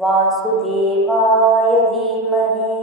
वासुदेवाय धीमहि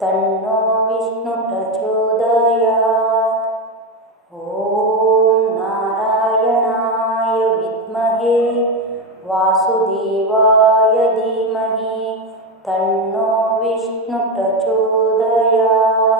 तन्नो विष्णु प्रचोदयात्। ॐ नारायणाय विद्महे वासुदेवाय धीमहि तन्नो विष्णु प्रचोदयात्।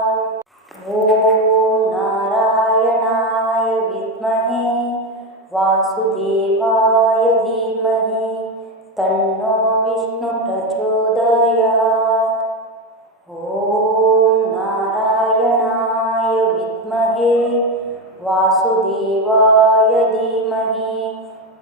ॐ नारायणाय विद्महे वासुदेवाय धीमहि तन्नो विष्णु प्रचोदयात्। ॐ नारायणाय विद्महे वासुदेवाय धीमहि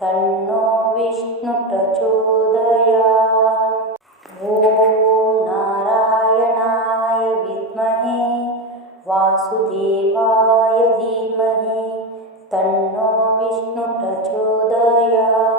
तन्नो विष्णु प्रचोदयात्। ॐ नारायणाय विद्महे वासुदेवाय धीमहि तन्नो विष्णु प्रचोदयात्।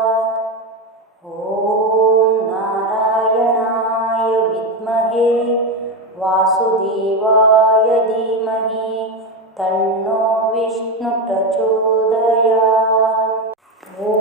ॐ नारायणाय विद्महे वासुदेवाय धीमहि तन्नो विष्णु प्रचोदयात्। ॐ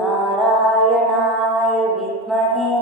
नारायणाय विद्महे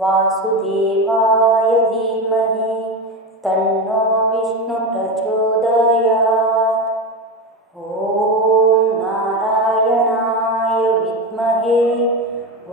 वासुदेवाय धीमहि तन्नो विष्णु प्रचोदयात्। ॐ नारायणाय विद्महे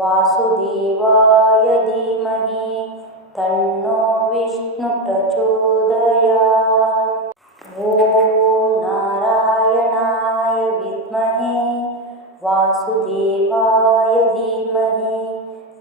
वासुदेवाय धीमहि तन्नो विष्णु प्रचोदयात्। ॐ नारायणाय विद्महे वासुदेवाय धीमहि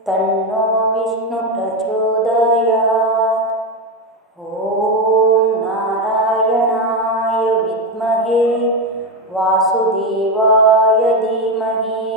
तन्नो विष्णु प्रचोदयात्। ॐ नारायणाय विद्महे वासुदेवाय धीमहि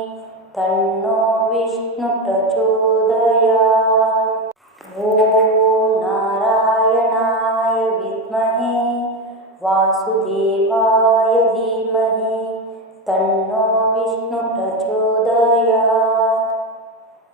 तन्नो विष्णु प्रचोदयात्। ॐ नारायणाय विद्महे वासुदेवाय धीमहि तन्नो विष्णु प्रचोदयात्।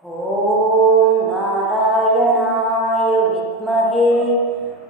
ॐ नारायणाय विद्महे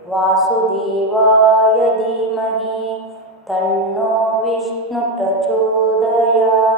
वासुदेवाय धीमहि तन्नो विष्णु प्रचोदयात्।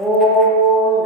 ॐ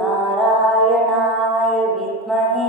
नारायणाय विद्महे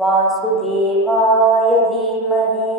वासुदेवाय धीमहि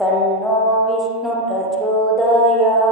तन्नो विष्णु प्रचोदयात्।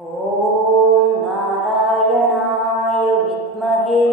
ॐ नारायणाय विद्महे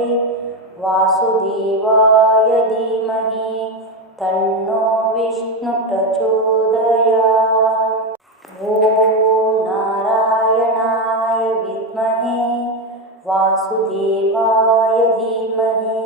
वासुदेवाय धीमहि तन्नो विष्णु प्रचोदयात्। ॐ नारायणाय विद्महे वासुदेवाय धीमहि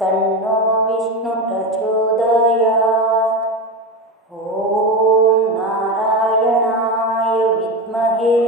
तन्नो विष्णु प्रचोदयात्। ॐ नारायणाय विद्महे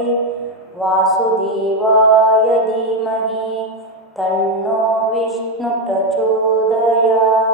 वासुदेवाय धीमहि तन्नो विष्णु प्रचोदयात्।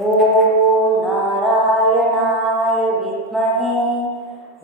ॐ नारायणाय विद्महे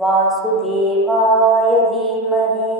वासुदेवाय धीमहि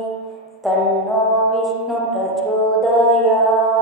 तन्नो विष्णु प्रचोदयात्।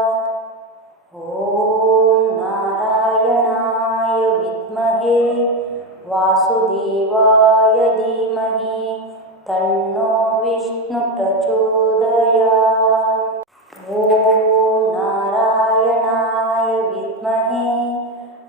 ॐ नारायणाय विद्महे वासुदेवाय धीमहि तन्नो विष्णु प्रचोदयात्। ॐ नारायणाय विद्महे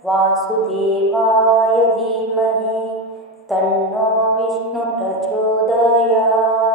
वासुदेवाय धीमहि तन्नो विष्णु प्रचोदयात्।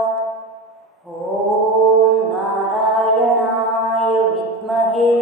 ॐ नारायणाय विद्महे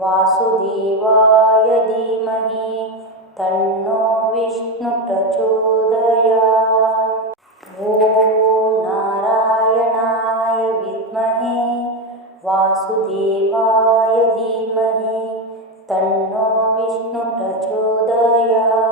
वासुदेवाय धीमहि तन्नो विष्णु प्रचोदयात्। ॐ नारायणाय विद्महे वासुदेवाय धीमहि तन्नो विष्णु प्रचोदयात्।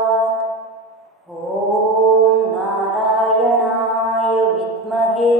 ॐ नारायणाय विद्महे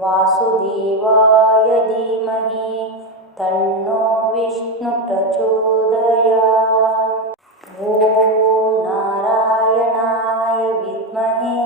वासुदेवाय धीमहि तन्नो विष्णु प्रचोदयात्। ॐ नारायणाय विद्महे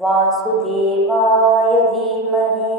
वासुदेवाय धीमहि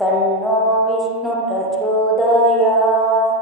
तन्नो विष्णु प्रचोदयात्।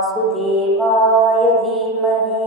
वासुदेवाय धीमहि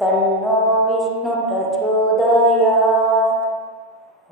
तन्नो विष्णु प्रचोदयात्।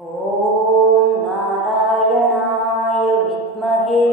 ॐ नारायणाय विद्महे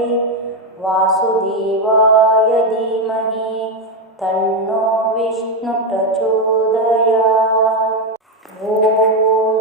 वासुदेवाय धीमहि तन्नो विष्णु प्रचोदयात्। ॐ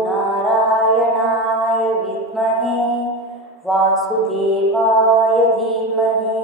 नारायणाय विद्महे वासुदेवाय धीमहि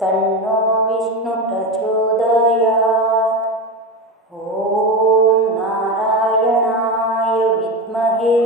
तन्नो विष्णु प्रचोदयात्। ॐ नारायणाय विद्महे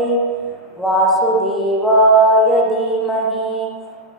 वासुदेवाय धीमहि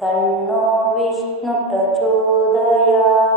तन्नो विष्णु प्रचोदयात्।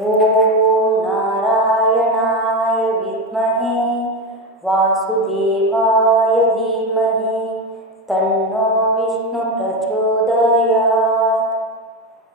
ॐ नारायणाय विद्महे वासुदेवाय धीमहि तन्नो विष्णु प्रचोदयात्।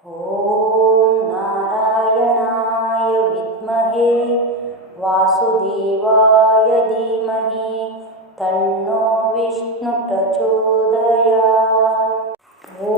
ॐ नारायणाय विद्महे वासुदेवाय धीमहि तन्नो विष्णु प्रचोदयात्। ॐ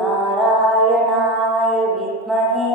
नारायणाय विद्महे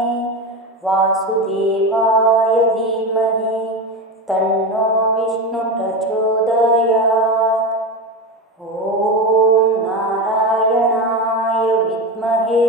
वासुदेवाय धीमहि तन्नो विष्णु प्रचोदयात्। ॐ नारायणाय विद्महे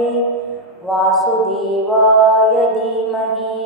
वासुदेवाय धीमहि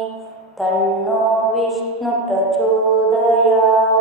तन्नो विष्णु प्रचोदयात्।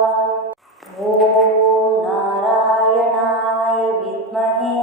ॐ नारायणाय विद्महे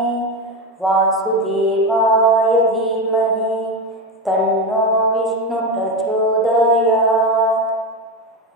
वासुदेवाय धीमहि तन्नो विष्णु प्रचोदयात्।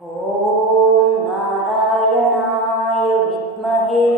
ॐ नारायणाय विद्महे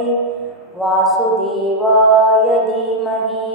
वासुदेवाय धीमहि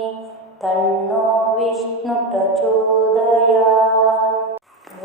तन्नो विष्णु प्रचोदयात्।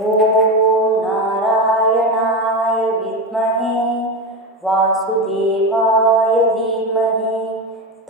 ॐ नारायणाय विद्महे वासुदेवाय धीमहि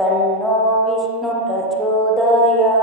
तन्नो विष्णु प्रचोदयात्।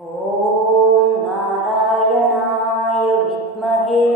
ॐ नारायणाय विद्महे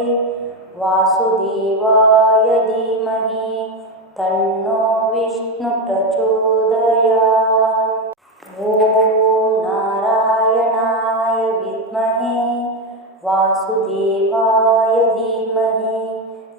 वासुदेवाय धीमहि तन्नो विष्णु प्रचोदयात्। ॐ नारायणाय विद्महे वासुदेवाय धीमहि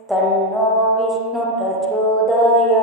तन्नो विष्णु प्रचोदयात्।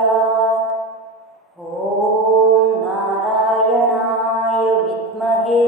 ॐ नारायणाय विद्महे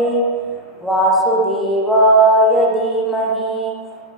वासुदेवाय धीमहि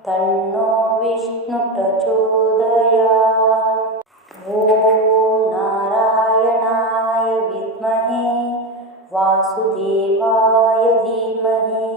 तन्नो विष्णु प्रचोदयात्। ॐ नारायणाय विद्महे वासुदेवाय धीमहि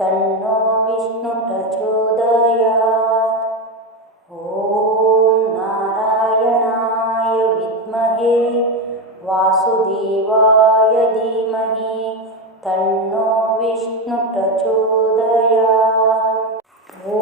तन्नो विष्णु प्रचोदयात्। ॐ नारायणाय विद्महे वासुदेवाय धीमहि तन्नो विष्णु प्रचोदयात्। ॐ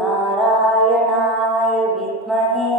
नारायणाय विद्महे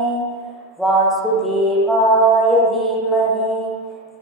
वासुदेवाय धीमहि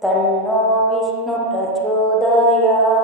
तन्नो विष्णु प्रचोदयात्।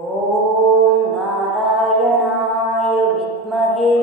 ॐ नारायणाय विद्महे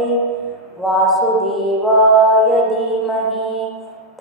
वासुदेवाय धीमहि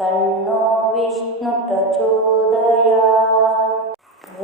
तन्नो विष्णु प्रचोदयात्।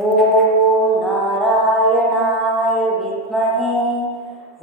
ॐ नारायणाय विद्महे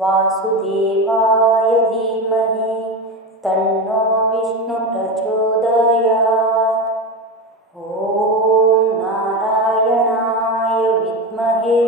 वासुदेवाय धीमहि तन्नो विष्णु प्रचोदयात्। ॐ नारायणाय विद्महे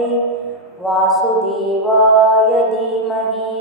वासुदेवाय धीमहि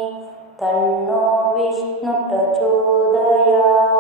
तन्नो विष्णु प्रचोदयात्।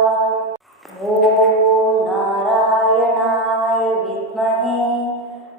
ॐ नारायणाय विद्महे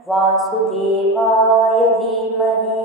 वासुदेवाय धीमहि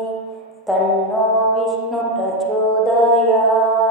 तन्नो विष्णु प्रचोदयात्।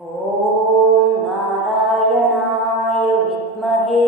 ॐ नारायणाय विद्महे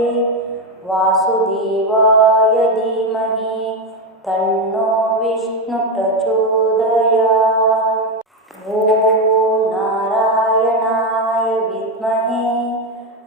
वासुदेवाय धीमहि तन्नो विष्णु प्रचोदयात्। ॐ नारायणाय विद्महे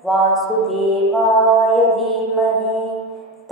वासुदेवाय धीमहि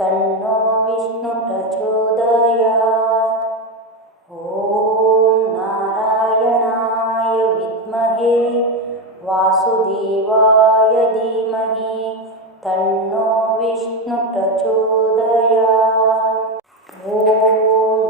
तन्नो विष्णु प्रचोदयात्। ॐ नारायणाय विद्महे वासुदेवाय धीमहि तन्नो विष्णु प्रचोदयात्। ॐ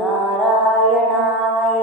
नारायणाय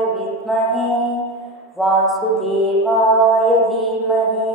वासुदेवाय धीमहि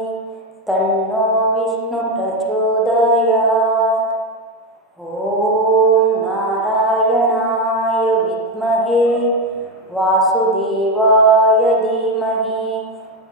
तन्नो विष्णु प्रचोदयात्। ॐ नारायणाय विद्महे वासुदेवाय धीमहि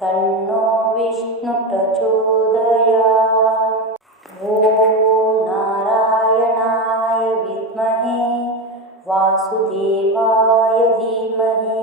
तन्नो विष्णु प्रचोदयात्। ॐ नारायणाय विद्महे वासुदेवाय धीमहि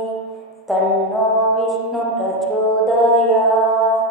तन्नो विष्णु प्रचोदयात्।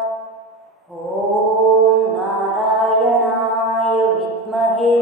ॐ नारायणाय विद्महे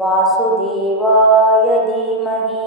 वासुदेवाय धीमहि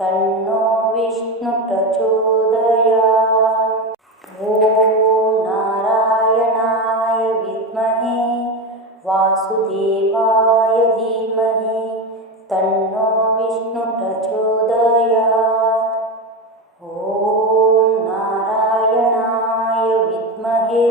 तन्नो विष्णु प्रचोदयात्। ॐ नारायणाय विद्महे वासुदेवाय धीमहि तन्नो विष्णु प्रचोदयात्। ॐ नारायणाय विद्महे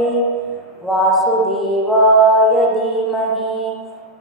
वासुदेवाय धीमहि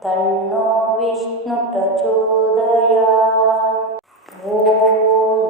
तन्नो विष्णु प्रचोदयात्। ॐ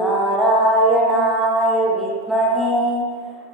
नारायणाय विद्महे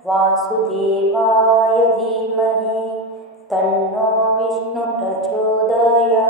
वासुदेवाय धीमहि तन्नो विष्णु प्रचोदयात्।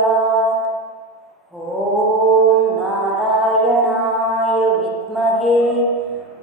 ॐ नारायणाय विद्महे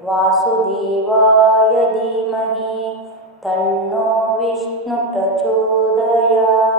वासुदेवाय धीमहि तन्नो विष्णु प्रचोदयात्।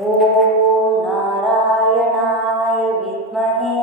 ॐ नारायणाय विद्महे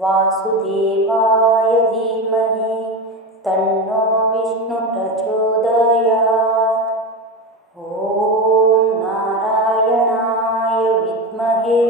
वासुदेवाय धीमहि तन्नो विष्णु प्रचोदयात्। ॐ नारायणाय विद्महे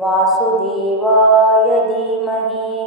वासुदेवाय धीमहि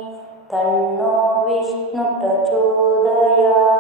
तन्नो विष्णु प्रचोदयात्।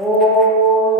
ॐ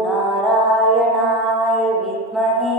नारायणाय विद्महे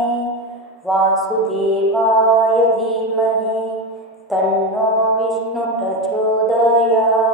वासुदेवाय धीमहि तन्नो विष्णु प्रचोदयात्।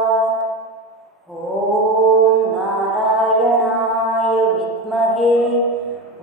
ॐ नारायणाय विद्महे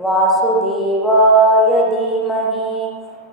वासुदेवाय धीमहि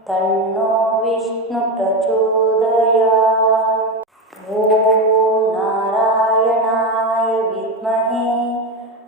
तन्नो विष्णु प्रचोदयात्। ॐ नारायणाय विद्महे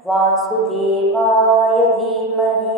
वासुदेवाय धीमहि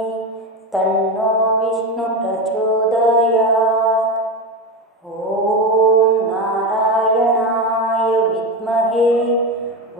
तन्नो विष्णु प्रचोदयात्। ॐ नारायणाय विद्महे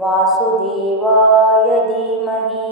वासुदेवाय धीमहि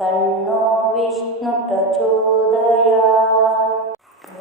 तन्नो विष्णु प्रचोदयात्।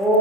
ॐ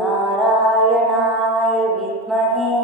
नारायणाय विद्महे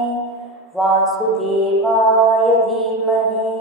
वासुदेवाय धीमहि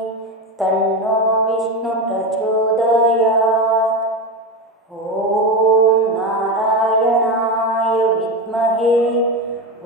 तन्नो विष्णु प्रचोदयात्। ॐ नारायणाय विद्महे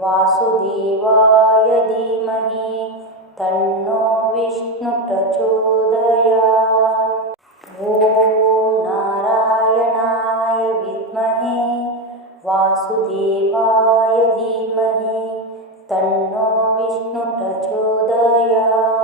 वासुदेवाय धीमहि तन्नो विष्णु प्रचोदयात्। ॐ नारायणाय विद्महे वासुदेवाय धीमहि तन्नो विष्णु प्रचोदयात्।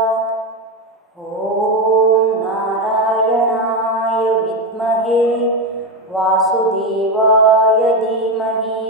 ॐ नारायणाय विद्महे वासुदेवाय धीमहि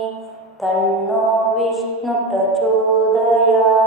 तन्नो विष्णु प्रचोदयात्।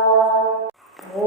ॐ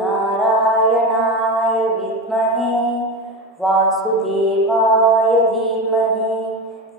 नारायणाय विद्महे वासुदेवाय धीमहि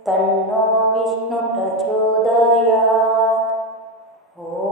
तन्नो विष्णु प्रचोदयात्। ॐ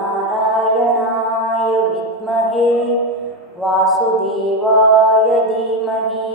नारायणाय विद्महे वासुदेवाय धीमहि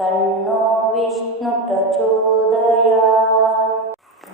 तन्नो विष्णु प्रचोदयात्।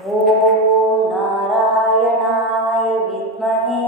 ॐ नारायणाय विद्महे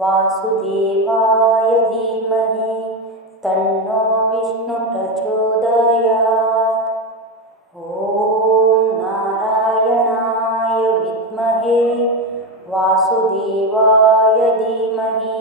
वासुदेवाय धीमहि तन्नो विष्णु प्रचोदयात्। ॐ नारायणाय विद्महे वासुदेवाय धीमहि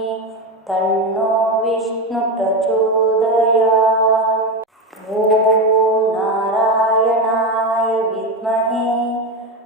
तन्नो विष्णु प्रचोदयात्। ॐ नारायणाय विद्महे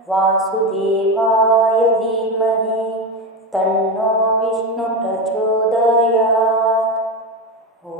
वासुदेवाय धीमहि तन्नो विष्णु प्रचोदयात्। ॐ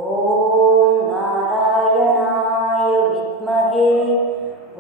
नारायणाय विद्महे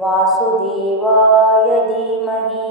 वासुदेवाय धीमहि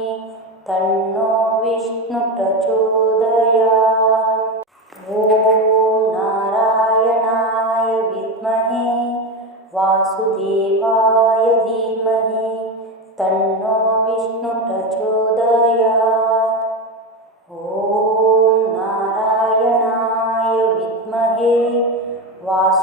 तन्नो विष्णु प्रचोदयात्। ॐ नारायणाय विद्महे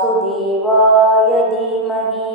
वासुदेवाय धीमहि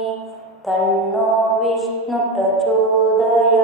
तन्नो विष्णु प्रचोदयात्।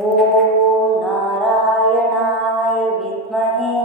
ॐ नारायणाय विद्महे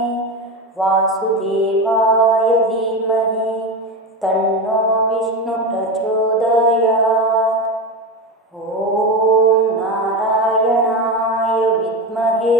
वासुदेवाय धीमहि तन्नो विष्णु प्रचोदयात्। ॐ नारायणाय विद्महे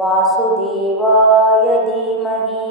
वासुदेवाय धीमहि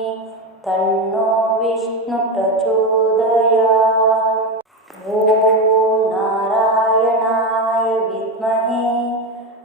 तन्नो विष्णु प्रचोदयात्। ॐ नारायणाय विद्महे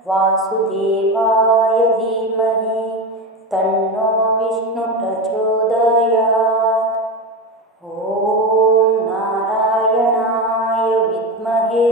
वासुदेवाय धीमहि तन्नो विष्णु प्रचोदयात्। ॐ नारायणाय विद्महे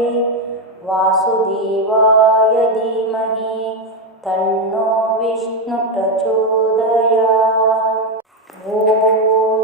वासुदेवाय धीमहि तन्नो विष्णु प्रचोदयात्। ॐ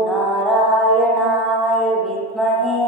नारायणाय विद्महे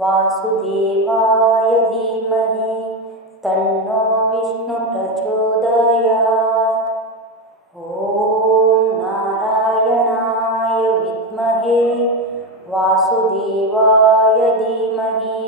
वासुदेवाय धीमहि तन्नो विष्णु प्रचोदयात्। ॐ नारायणाय विद्महे वासुदेवाय धीमहि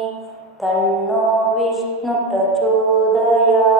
तन्नो विष्णु प्रचोदयात्।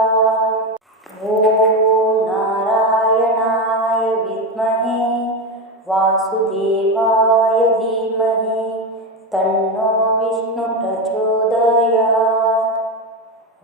ॐ नारायणाय विद्महे वासुदेवाय धीमहि तन्नो विष्णु प्रचोदयात्।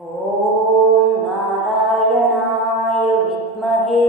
ॐ नारायणाय विद्महे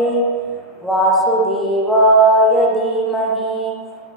वासुदेवाय धीमहि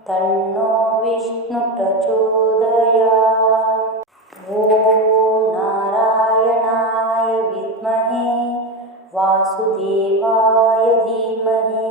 तन्नो विष्णु प्रचोदयात्। ॐ नारायणाय विद्महे वासुदेवाय धीमहि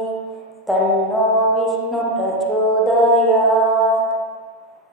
तन्नो विष्णु प्रचोदयात्।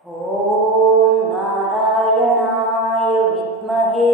ॐ नारायणाय विद्महे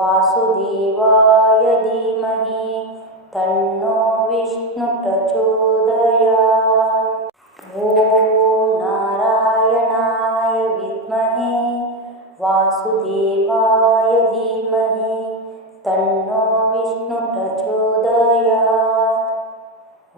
वासुदेवाय धीमहि तन्नो विष्णु प्रचोदयात्। ॐ नारायणाय विद्महे वासुदेवाय धीमहि तन्नो विष्णु प्रचोदयात्।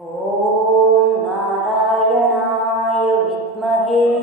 ॐ नारायणाय विद्महे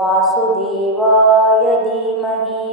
वासुदेवाय धीमहि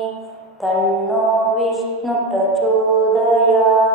तन्नो विष्णु प्रचोदयात्।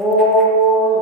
ॐ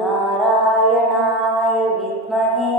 नारायणाय विद्महे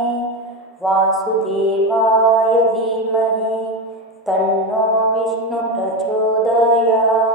वासुदेवाय धीमहि तन्नो विष्णु प्रचोदयात्।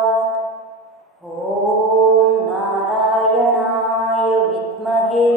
ॐ नारायणाय विद्महे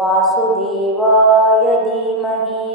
वासुदेवाय धीमहि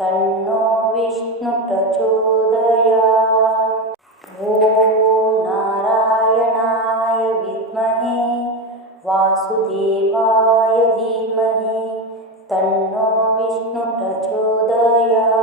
तन्नो विष्णु प्रचोदयात्। ॐ नारायणाय विद्महे वासुदेवाय धीमहि तन्नो विष्णु प्रचोदयात्।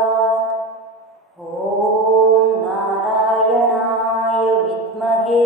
ॐ नारायणाय विद्महे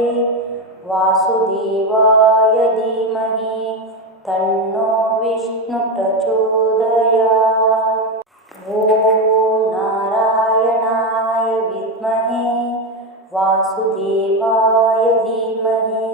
वासुदेवाय धीमहि तन्नो विष्णु प्रचोदयात्। ॐ नारायणाय विद्महे वासुदेवाय धीमहि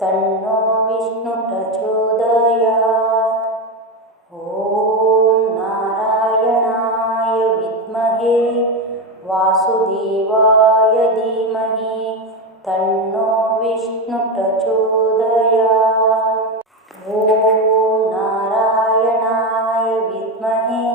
तन्नो विष्णु प्रचोदयात्। ॐ नारायणाय विद्महे वासुदेवाय धीमहि तन्नो विष्णु प्रचोदयात्। ॐ नारायणाय विद्महे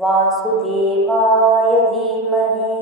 वासुदेवाय धीमहि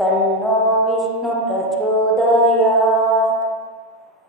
तन्नो विष्णु प्रचोदयात्।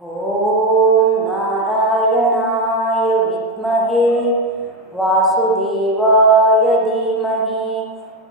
ॐ नारायणाय विद्महे वासुदेवाय धीमहि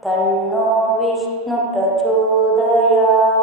तन्नो विष्णु प्रचोदयात्।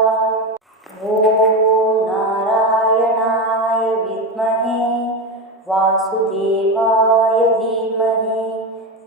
ॐ नारायणाय विद्महे वासुदेवाय धीमहि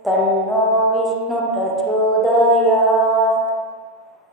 तन्नो विष्णु प्रचोदयात्।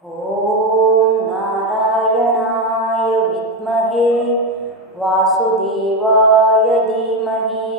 ॐ नारायणाय विद्महे वासुदेवाय धीमहि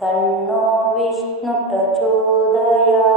तन्नो विष्णु प्रचोदयात्।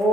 ॐ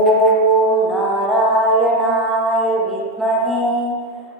नारायणाय विद्महे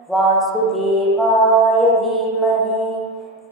वासुदेवाय धीमहि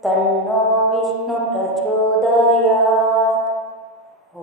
तन्नो विष्णु प्रचोदयात्। ॐ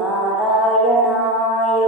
नारायणाय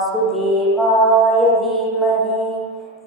वासुदेवाय धीमहि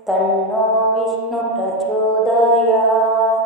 तन्नो विष्णु प्रचोदयात्।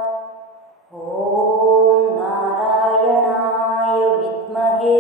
ॐ नारायणाय विद्महे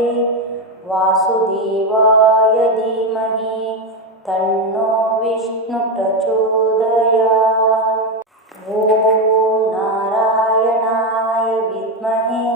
वासुदेवाय धीमहि तन्नो विष्णु प्रचोदयात्। ॐ नारायणाय विद्महे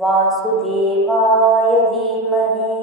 वासुदेवाय धीमहि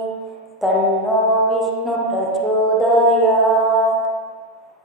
तन्नो विष्णु प्रचोदयात्।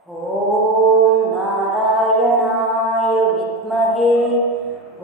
ॐ नारायणाय विद्महे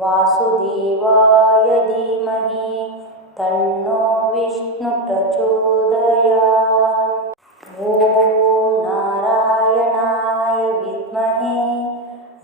वासुदेवाय धीमहि तन्नो विष्णु प्रचोदयात्। ॐ नारायणाय विद्महे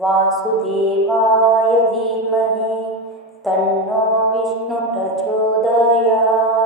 वासुदेवाय धीमहि तन्नो विष्णु प्रचोदयात्।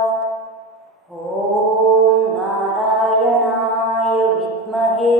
ॐ नारायणाय विद्महे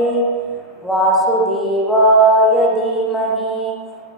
वासुदेवाय धीमहि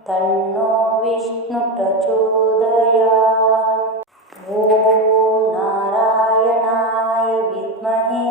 तन्नो विष्णु प्रचोदयात्। ॐ नारायणाय विद्महे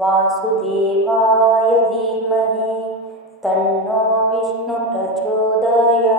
वासुदेवाय धीमहि तन्नो विष्णु प्रचोदयात्।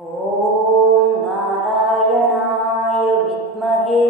ॐ नारायणाय विद्महे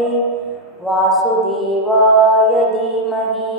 वासुदेवाय धीमहि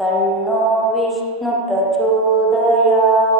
तन्नो विष्णु प्रचोदयात्।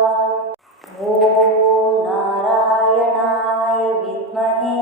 ॐ नारायणाय विद्महे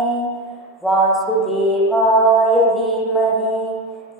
वासुदेवाय धीमहि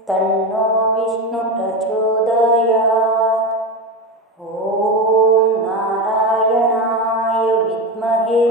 तन्नो विष्णु प्रचोदयात्। ॐ नारायणाय विद्महे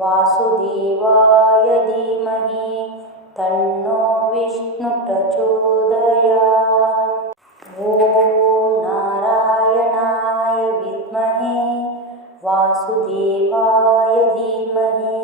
वासुदेवाय धीमहि तन्नो विष्णु प्रचोदयात्। ॐ नारायणाय विद्महे वासुदेवाय धीमहि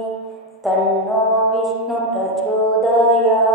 तन्नो विष्णु प्रचोदयात्।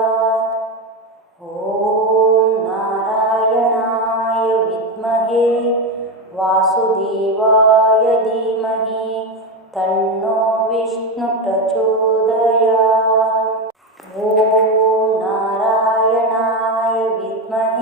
ॐ नारायणाय विद्महे वासुदेवाय धीमहि तन्नो विष्णु प्रचोदयात्। ॐ नारायणाय विद्महे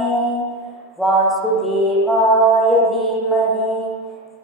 वासुदेवाय धीमहि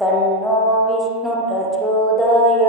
तन्नो विष्णु प्रचोदयात्।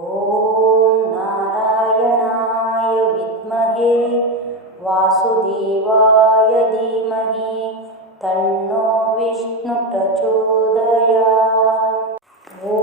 ॐ नारायणाय विद्महे वासुदेवाय धीमहि तन्नो विष्णु प्रचोदयात्। ॐ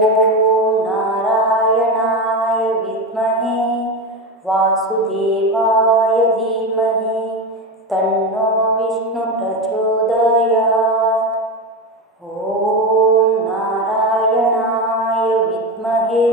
नारायणाय विद्महे वासुदेवाय धीमहि तन्नो विष्णु प्रचोदयात्। ॐ नारायणाय विद्महे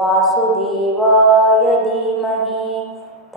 वासुदेवाय धीमहि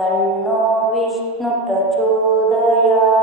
तन्नो विष्णु प्रचोदयात्।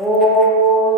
ॐ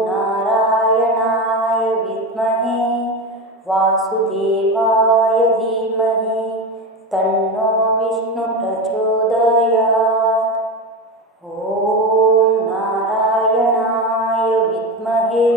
नारायणाय विद्महे वासुदेवाय धीमहि तन्नो विष्णु प्रचोदयात्। ॐ नारायणाय विद्महे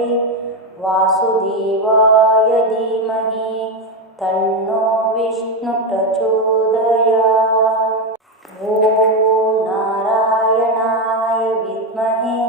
वासुदेवाय धीमहि तन्नो विष्णु प्रचोदयात्। ॐ नारायणाय विद्महे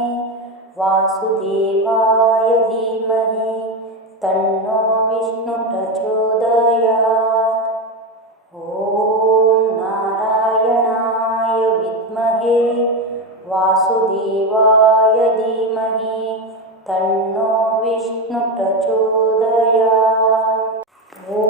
वासुदेवाय धीमहि तन्नो विष्णु प्रचोदयात्। ॐ नारायणाय विद्महे वासुदेवाय धीमहि तन्नो विष्णु प्रचोदयात्। ॐ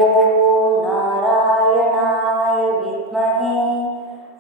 नारायणाय विद्महे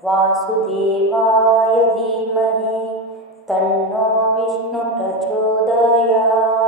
वासुदेवाय धीमहि तन्नो विष्णु प्रचोदयात्।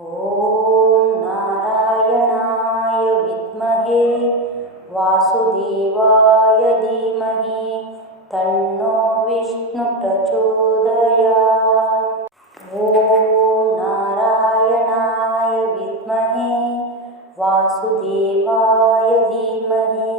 ॐ नारायणाय विद्महे वासुदेवाय धीमहि तन्नो विष्णु प्रचोदयात्। ॐ नारायणाय विद्महे वासुदेवाय धीमहि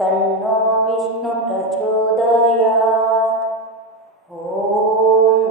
तन्नो विष्णु प्रचोदयात्। ॐ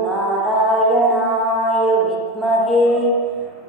नारायणाय विद्महे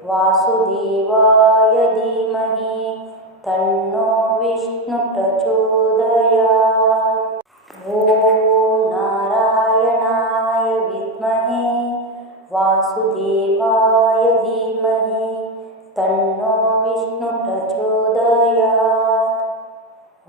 वासुदेवाय धीमहि तन्नो विष्णु प्रचोदयात्। ॐ नारायणाय वासुदेवाय धीमहि तन्नो विष्णु प्रचोदयात्।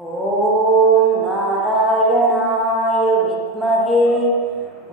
ॐ नारायणाय विद्महे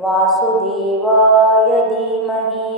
वासुदेवाय धीमहि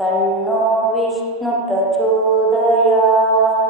तन्नो विष्णु प्रचोदयात्।